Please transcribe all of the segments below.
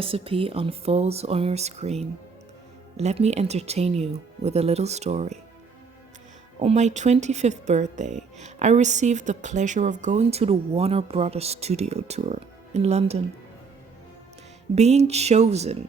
recipe unfolds on your screen, let me entertain you with a little story. On my 25th birthday, I received the pleasure of going to the Warner Brothers studio tour in London. Being chosen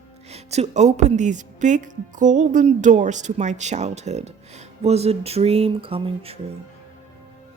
to open these big golden doors to my childhood was a dream coming true.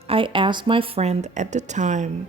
I asked my friend at the time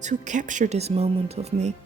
to capture this moment of me.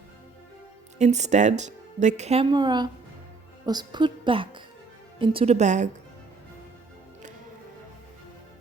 Instead, the camera was put back into the bag.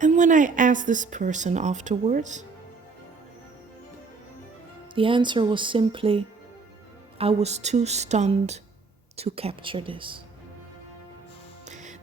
And when I asked this person afterwards, the answer was simply, I was too stunned to capture this.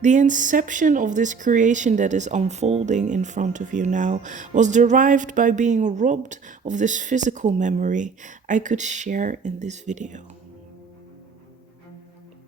The inception of this creation that is unfolding in front of you now was derived by being robbed of this physical memory I could share in this video.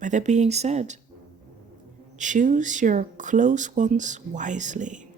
By that being said, choose your close ones wisely.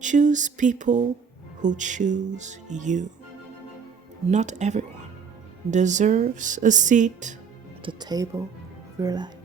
Choose people who choose you. Not everyone deserves a seat at the table of your life.